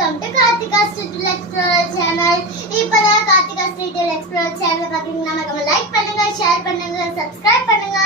Welcome to Karthika street explorer channel. இப்பதான் Karthika street explorer channel பாத்தீங்கன்னா மறக்காம லைக் பண்ணுங்க, ஷேர் பண்ணுங்க, சப்ஸ்கிரைப் பண்ணுங்க,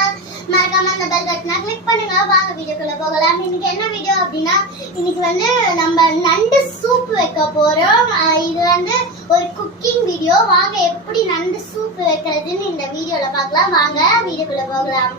மறக்காம அந்த பெல் பட்டனை கிளிக் பண்ணுங்க. வாங்க வீடியோக்குள்ள போகலாம். இன்னைக்கு என்ன வீடியோ அப்படின்னா, இன்னைக்கு வந்து நம்ம நண்டு சூப் வைக்க போறோம். இது வந்து ஒரு குக்கிங் வீடியோ. வாங்க எப்படி நண்டு சூப் வைக்கிறதுன்னு இந்த வீடியோல பார்க்கலாம். வாங்க வீடியோக்குள்ள போகலாம்.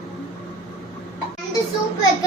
நண்டு சூப் வைக்க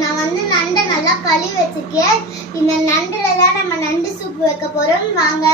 நான் வந்து நண்டை நல்லா கழுவி வச்சிருக்கேன். இந்த நண்டுல தான் நம்ம நண்டு சூப் வைக்க போறோம். வாங்க.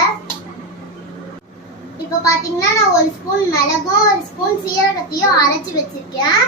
இப்ப பாத்தீங்கன்னா நான் ஒரு ஸ்பூன் மிளகும் ஒரு ஸ்பூன் சீரகத்தையும் அரைச்சு வச்சிருக்கேன்.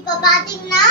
இப்ப பாத்தீங்கன்னா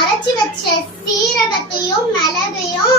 அரைச்சு வச்ச சீரகத்தையும் மிளகையும்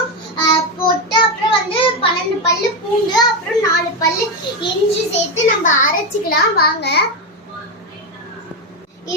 போட்டு அப்புறம் வந்து 12 பல்லு பூண்டு அப்புறம் 4 பல்லு இஞ்சி சேர்த்து நம்ம அரைச்சிக்கலாம். வாங்க.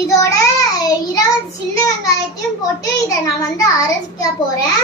இதோட 20 சின்ன வெங்காயத்தையும் போட்டு இதை நான் வந்து அரைக்க போறேன்.